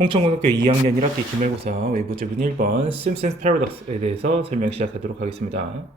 홍천고등학교 2학년 1학기 기말고사 외부적인 1번 심슨 패러독스에 대해서 설명 시작하도록 하겠습니다.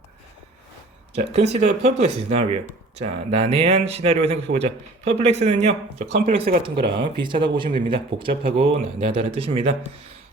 자, consider perplex scenario. 자, 난해한 시나리오 생각해보자. perplex는요, 컴플렉스 같은 거랑 비슷하다고 보시면 됩니다. 복잡하고 난해하다는 뜻입니다.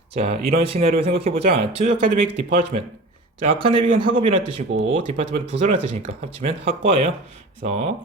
자, 이런 시나리오 생각해보자. To academic department. 자, 아카데믹은 학업이라는 뜻이고, 디파트먼트 부서라는 뜻이니까 합치면 학과예요. 그래서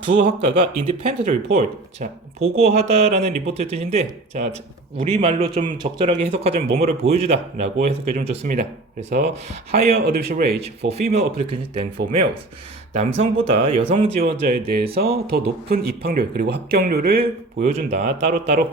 두 학과가 independent report. 자, 보고하다라는 리포트의 뜻인데, 자, 우리말로 좀 적절하게 해석하자면 뭐뭐를 보여주다 라고 해석해주면 좋습니다. 그래서 higher admission rate for female applicants than for males. 남성보다 여성 지원자에 대해서 더 높은 입학률 그리고 합격률을 보여준다. 따로따로.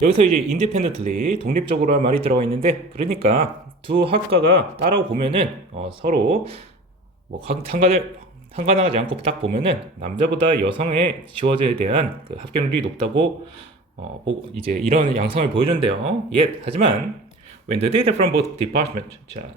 여기서 이제 independently 독립적으로 말이 들어가 있는데, 그러니까 두 학과가 따라고 보면은 서로 뭐 상관하지 않고 딱 보면은 남자보다 여성의 지원자에 대한 그 합격률이 높다고 이제 이런 양상을 보여준대요. 하지만 when the data from both departments, 자,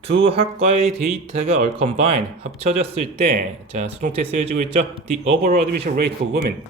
두 학과의 데이터가 all combined 합쳐졌을 때, 자, 수동태 쓰여지고 있죠. The overall admission rate for women.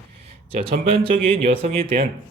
자, 전반적인 여성에 대한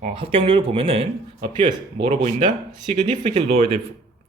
합격률을 보면은 appears 뭐로 보인다? Significantly lower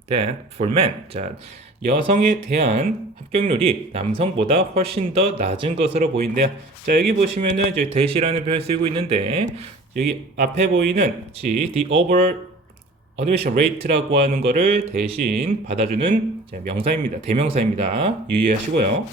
than for men. 자, 여성에 대한 합격률이 남성보다 훨씬 더 낮은 것으로 보인대요. 자, 여기 보시면은 이제 대시라는 표현을 쓰고 있는데, 여기 앞에 보이는 the overall admission rate라고 하는 거를 대신 받아주는 명사입니다. 대명사입니다. 유의하시고요.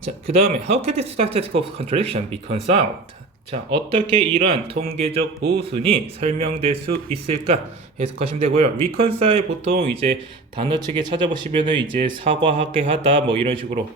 자, 그 다음에 how can this statistical contradiction be reconciled? 자, 어떻게 이러한 통계적 모순이 설명될 수 있을까 해석하시면 되고요. reconcile 보통 이제 단어책에 찾아보시면은 이제 사과하게 하다 뭐 이런 식으로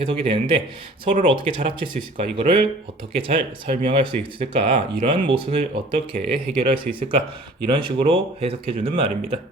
해석이 되는데, 서로를 어떻게 잘 합칠 수 있을까, 이거를 어떻게 잘 설명할 수 있을까, 이러한 모순을 어떻게 해결할 수 있을까, 이런 식으로 해석해주는 말입니다.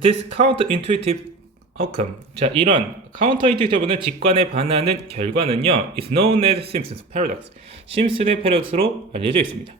This counterintuitive outcome. 자, 이런 counterintuitive는 직관에 반하는 결과는요, is known as Simpson's paradox. 심슨의 패러독스로 알려져 있습니다.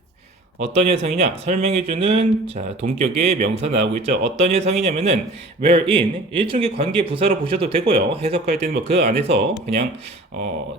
어떤 현상이냐 설명해주는 동격의 명사 나오고 있죠. 어떤 현상이냐면은 wherein 일종의 관계 부사로 보셔도 되고요. 해석할 때는 뭐 그 안에서 그냥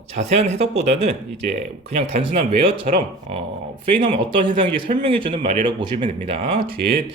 자세한 해석보다는 이제 그냥 단순한 where처럼 페이너는 어떤 현상인지 설명해주는 말이라고 보시면 됩니다. 뒤에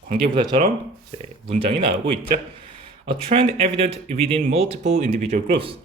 관계 부사처럼 문장이 나오고 있죠. A trend evident within multiple individual groups.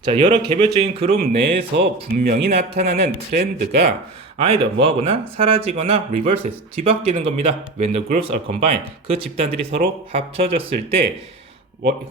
자, 여러 개별적인 그룹 내에서 분명히 나타나는 트렌드가 either 뭐하거나 사라지거나 reverses 뒤바뀌는 겁니다. When the groups are combined, 그 집단들이 서로 합쳐졌을 때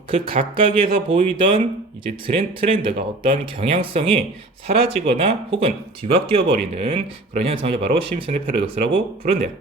그 각각에서 보이던 이제 트렌드가 어떤 경향성이 사라지거나 혹은 뒤바뀌어 버리는 그런 현상이 바로 심슨의 패러독스라고 부른대요.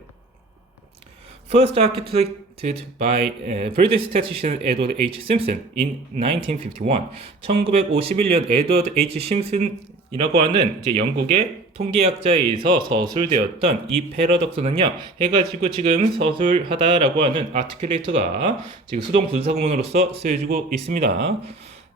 First articulated by British statistician Edward H. Simpson in 1951. 1951년 에드워드 H. 심슨이라고 하는 이제 영국의 통계학자에 의해서 서술되었던 이 패러독스는요, 해가지고 지금 서술하다라고 하는 아티큘레이터가 지금 수동 분사구문으로서 쓰여지고 있습니다.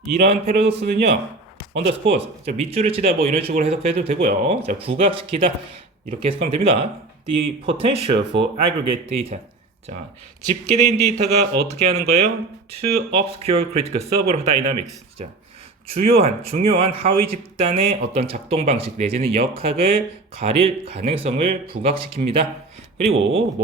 이러한 패러독스는요, underscores, 밑줄을 치다 뭐 이런 식으로 해석해도 되고요. 자, 부각시키다 이렇게 해석하면 됩니다. The potential for aggregate data. 자, 집계된 데이터가 어떻게 하는 거예요? To obscure critical server dynamics. 자, 중요한 하위 집단의 어떤 작동 방식 내지는 역학을 가릴 가능성을 부각시킵니다. 그리고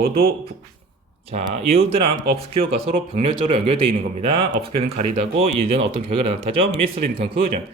yield랑 obscure가 서로 병렬적으로 연결되어 있는 겁니다. obscure는 가리다고, yield는 어떤 결과가 나타나죠? misleading conclusion.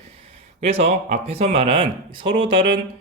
그래서 앞에서 말한 서로 다른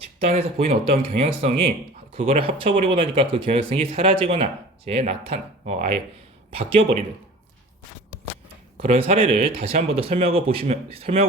집단에서 보이는 어떤 경향성이 그거를 합쳐버리고 나니까 그 경향성이 사라지거나 이제 아예 바뀌어버리는 그런 사례를 다시 한 번 더 설명하고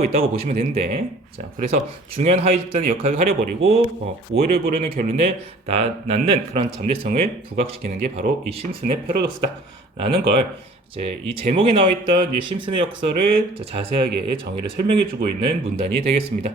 있다고 보시면 되는데, 자, 그래서 중요한 하위 집단의 역할을 가려버리고 오해를 부르는 결론을 낳는 그런 잠재성을 부각시키는 게 바로 이 심슨의 패러독스다라는 걸 이제 이 제목에 나와 있던 이 심슨의 역설을 자세하게 정의를 설명해주고 있는 문단이 되겠습니다.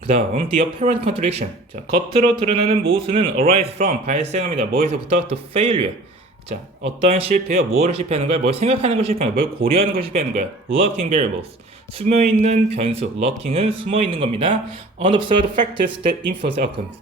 그 다음, the apparent contradiction. 자, 겉으로 드러나는 모순은 arise from, 발생합니다. 뭐에서부터? to failure. 자, 어떠한 실패요? 뭐를 실패하는 거야? 뭘 생각하는 걸 실패하는 거야? 뭘 고려하는 걸 실패하는 거야? lurking variables. 숨어있는 변수. lurking은 숨어있는 겁니다. unobserved factors that influence outcomes.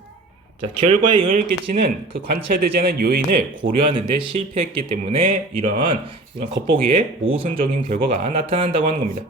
자, 결과에 영향을 끼치는 그 관찰되지 않은 요인을 고려하는데 실패했기 때문에 이런 겉보기에 모순적인 결과가 나타난다고 하는 겁니다.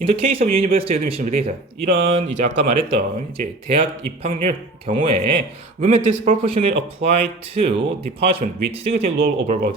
In the case of university admission data, 이런 이제 아까 말했던 이제 대학 입학률 경우에 women disproportionately apply to department with significant low overall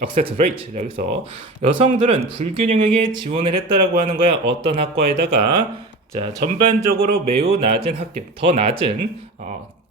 acceptance rate. 그래서 여성들은 불균형하게 지원을 했다라고 하는 거야. 어떤 학과에다가 자 전반적으로 매우 낮은 더 낮은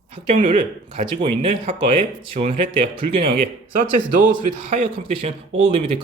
합격률을 가지고 있는 학과에 지원을 했대요. 불균형하게. Such as those with higher competition or limited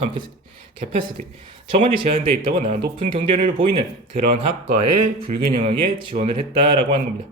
capacity. 정원이 제한되어 있다거나 높은 경쟁률을 보이는 그런 학과에 불균형하게 지원을 했다라고 하는 겁니다.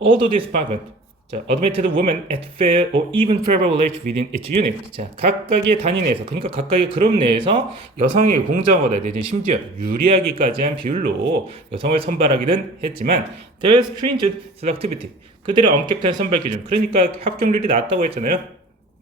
Although this department admitted women at fair or even favorable rate within its unit. 자, 각각의 단위 내에서, 그러니까 각각의 그룹 내에서 여성의 공정하다 내지 심지어 유리하기까지 한 비율로 여성을 선발하기는 했지만 there is stringent selectivity. 그들의 엄격한 선발 기준. 그러니까 합격률이 낮다고 했잖아요.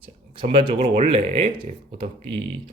자, 전반적으로 원래 이제 어떤 이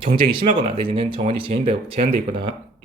경쟁이 심하거나 내지는 정원이 제한되어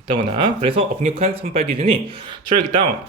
있다거나 그래서 엄격한 선발 기준이 track down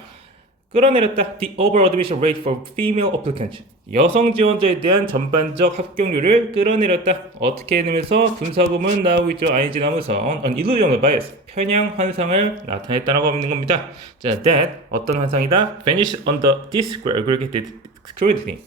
끌어내렸다. The overall admission rate for female applicants. 여성 지원자에 대한 전반적 합격률을 끌어내렸다. 어떻게 해내면서 분사구문 나오고 있죠. ing 나무선 an illusional bias. 편향 환상을 나타냈다라고 하는 겁니다. 자, that 어떤 환상이다? vanished under disaggregated scrutiny.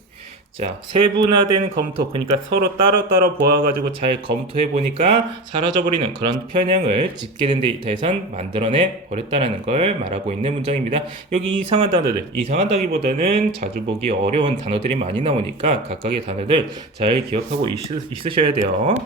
자, 세분화된 검토, 그러니까 서로 따로 보아가지고 잘 검토해 보니까 사라져버리는 그런 편향을 집계된 데이터에선 만들어내 버렸다는 걸 말하고 있는 문장입니다. 여기 이상한 단어들, 이상하다기보다는 자주 보기 어려운 단어들이 많이 나오니까 각각의 단어들 잘 기억하고 있으셔야 돼요.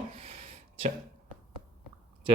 자,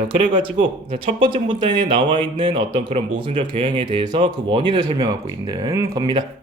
그래가지고 첫 번째 문단에 나와 있는 어떤 그런 모순적 경향에 대해서 그 원인을 설명하고 있는 겁니다.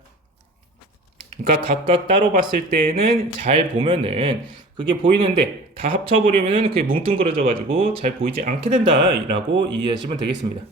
그러니까 각각 따로 봤을 때는 잘 보면은 그게 보이는데 다 합쳐버리면은 그게 뭉뚱그려져 가지고 잘 보이지 않게 된다라고 이해하시면 되겠습니다.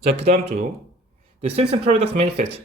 자, 그 다음 쪽 The Simpson Paradox Manifest.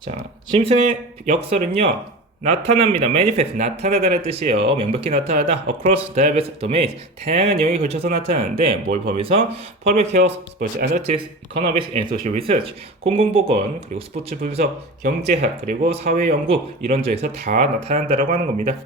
자, 심슨의 역설은요 나타납니다. manifest 나타나다는 뜻이에요. 명백히 나타나다. across diverse domains 다양한 영역에 걸쳐서 나타나는데 뭘 포함해서 public health, sports analytics, economics and social research 공공보건 그리고 스포츠 분석, 경제학 그리고 사회 연구 이런 쪽에서 다 나타난다라고 하는 겁니다.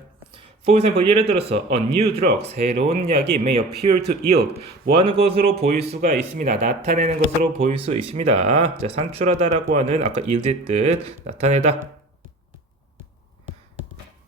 For example, 예를 들어서 a new drug 새로운 약이 may appear to yield 뭐하는 것으로 보일 수가 있습니다. 나타내는 것으로 보일 수 있습니다. 자, 산출하다라고 하는 아까 yield의 뜻 나타내다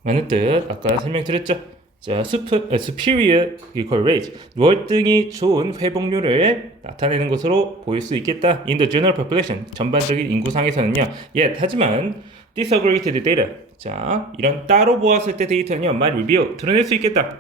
라는 뜻 아까 설명드렸죠. 자, superior clinical rate 월등히 좋은 회복률을 나타내는 것으로 보일 수 있겠다. In the general population 전반적인 인구상에서는요. Yet 하지만 disaggregated data 자, 이런 따로 보았을 때 데이터는요. might reveal 드러낼 수 있겠다.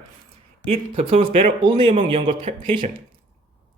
It performs better only among younger patients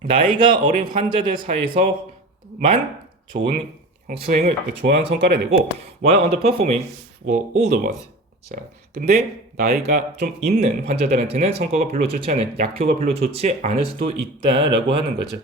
나이가 어린 환자들 사이에서만 좋은 성과를 내고 while underperforming for older ones 자, 근데 나이가 좀 있는 환자들한테는 성과가 별로 좋지 않은 약효가 별로 좋지 않을 수도 있다라고 하는 거죠.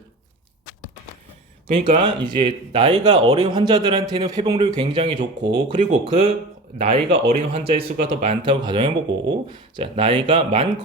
그러니까 이제 나이가 어린 환자들한테는 회복률이 굉장히 좋고 그리고 그 나이가 어린 환자의 수가 더 많다고 가정해보고 자, 나이가 많은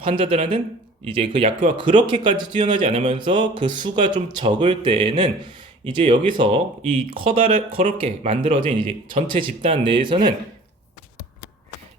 환자들한테는 이제 그 약효가 그렇게까지 뛰어나지 않으면서 그 수가 좀 적을 때에는 이제 여기서 이 커다랗게 만들어진 이제 전체 집단 내에서는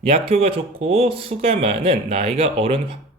약효가 좋고 수가 많은 나이가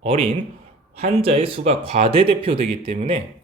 어린 환자의 수가 과대대표되기 때문에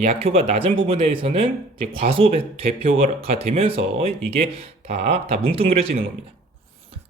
약효가 낮은 부분에서는 이제 과소대표가 되면서 이게 다 뭉뚱그려지는 겁니다.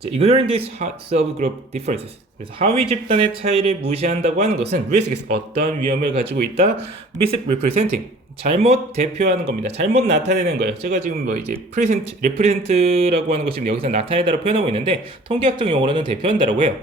Ignoring these subgroup differences. 그래서 하위 집단의 차이를 무시한다고 하는 것은 risks 어떤 위험을 가지고 있다? misrepresenting 잘못 대표하는 겁니다. 잘못 나타내는 거예요. 제가 지금 뭐 이제 represent라고 하는 것이 여기서 나타내다로 표현하고 있는데 통계학적 용어로는 대표한다라고 해요.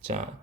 자,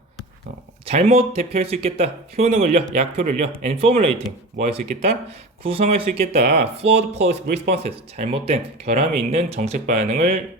잘못 대표할 수 있겠다. 효능을요, 약효를요, and formulating 뭐 할 수 있겠다? 구성할 수 있겠다. flawed policy responses 잘못된 결함이 있는 정책 반응을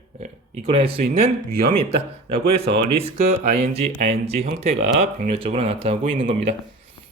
이끌어낼 수 있는 위험이 있다라고 해서 리스크 ing 형태가 병렬적으로 나타나고 있는 겁니다.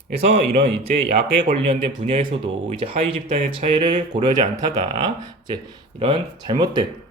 그래서 이런 이제 약에 관련된 분야에서도 이제 하위 집단의 차이를 고려하지 않다가 이제 이런 잘못된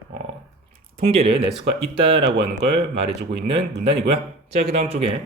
통계를 낼 수가 있다라고 하는 걸 말해주고 있는 문단이고요. 자, 그 다음 쪽에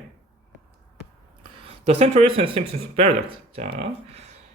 The Central Reason Simpson Paradox. 자,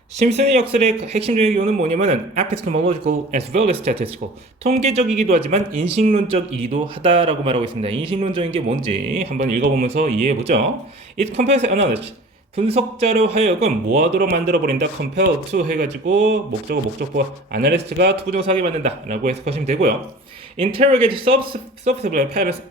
심슨의 역설의 핵심적인 이유는 뭐냐면은 epistemological as well as statistical. 통계적이기도 하지만 인식론적이기도 하다라고 말하고 있습니다. 인식론적인 게 뭔지 한번 읽어보면서 이해해보죠. It compares analysis. 분석자로 하여금 뭐하도록 만들어버린다. compare to 해가지고 목적어와 analyst가 투부정사하게 만든다라고 해석하시면 되고요. interrogate substantive patterns.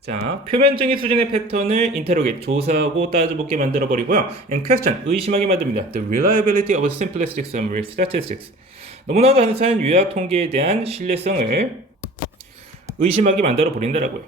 자, 표면적인 수준의 패턴을 interrogate, 조사하고 따져보게 만들어버리고요. and question, 의심하게 만듭니다. The reliability of simplistic summary statistics. 너무나 간단한 요약 통계에 대한 신뢰성을 의심하게 만들어버린다라고요.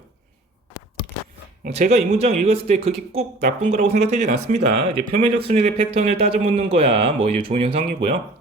제가 이 문장 읽었을 때 그게 꼭 나쁜 거라고 생각하진 않습니다. 이제 표면적 수준의 패턴을 따져묻는 거야 뭐 이제 좋은 현상이고요.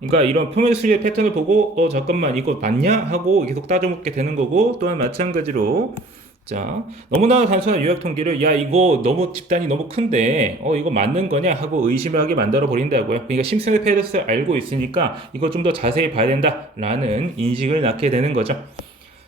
그러니까 이런 표면 수준의 패턴을 보고 잠깐만 이거 맞냐 하고 계속 따져묻게 되는 거고, 또한 마찬가지로 자 너무나 단순한 요약 통계를 야 이거 너무 집단이 너무 큰데 이거 맞는 거냐 하고 의심을 하게 만들어 버린다고요. 그러니까 심슨의 패러독스를 알고 있으니까 이거 좀 더 자세히 봐야 된다라는 인식을 낳게 되는 거죠.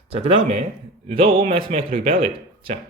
자, 그 다음에 though mathematically valid. 자,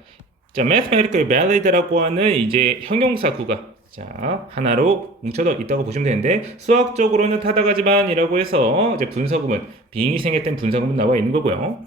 mathematically valid라고 하는 이제 형용사 구가 자 하나로 뭉쳐져 있다고 보시면 되는데, 수학적으로는 타당하지만이라고 해서 이제 분서구문, 빙이 생략된 분서구문 나와 있는 거고요.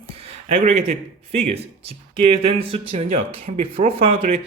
aggregated figures, 집계된 수치는요 can be profoundly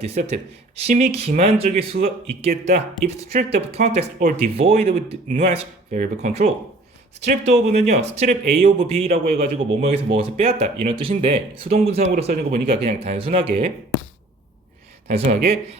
deceptive. 심히 기만적일 수 있겠다 if stripped of context or devoid of nuance variable control. 스트립 오브는요, 스트립 A 오브 B라고 해가지고 뭐뭐에서 뭐에서 빼앗다 이런 뜻인데, 수동분사구로 써진 거 보니까 그냥 단순하게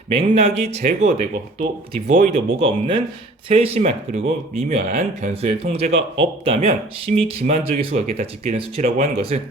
맥락이 제거되고 또 devoid 뭐가 없는 세심한 그리고 미묘한 변수의 통제가 없다면 심히 기만적일 수가 있겠다. 집계된 수치라고 하는 것은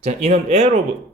자, in an era of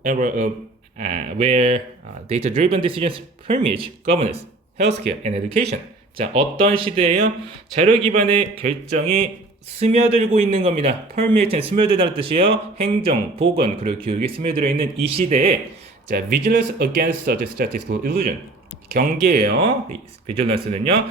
where data-driven decisions permeate governance, healthcare, and education. 자, 어떤 시대에요? 자료 기반의 결정이 스며들고 있는 겁니다. permeate는 스며들다는 뜻이에요. 행정, 보건, 그리고 교육이 스며들어 있는 이 시대에 자, vigilance against such statistical illusion. 경계예요. vigilance는요.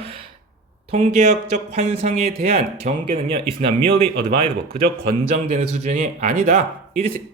통계학적 환상에 대한 경계는요. It's not merely advisable. 그저 권장되는 수준이 아니다. It is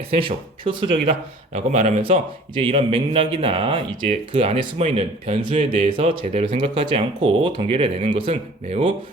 essential. 필수적이다. 라고 말하면서 이제 이런 맥락이나 이제 그 안에 숨어 있는 변수에 대해서 제대로 생각하지 않고 통계를 내는 것은 매우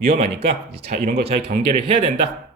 위험하니까 이런 걸 잘 경계를 해야 된다.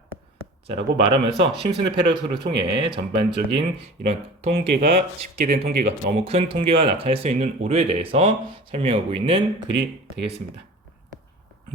라고 말하면서 심슨의 패러독스를 통해 전반적인 이런 통계가 집계된 통계가 너무 큰 통계가 나타날 수 있는 오류에 대해서 설명하고 있는 글이 되겠습니다.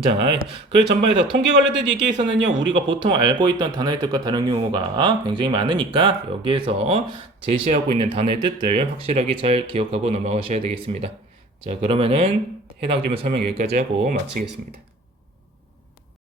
자, 그 전반에서 통계 관련된 얘기에서는요, 우리가 보통 알고 있던 단어의 뜻과 다른 용어가 굉장히 많으니까 여기에서 제시하고 있는 단어의 뜻들 확실하게 잘 기억하고 넘어가셔야 되겠습니다. 자, 그러면은 해당 질문 설명 여기까지 하고 마치겠습니다.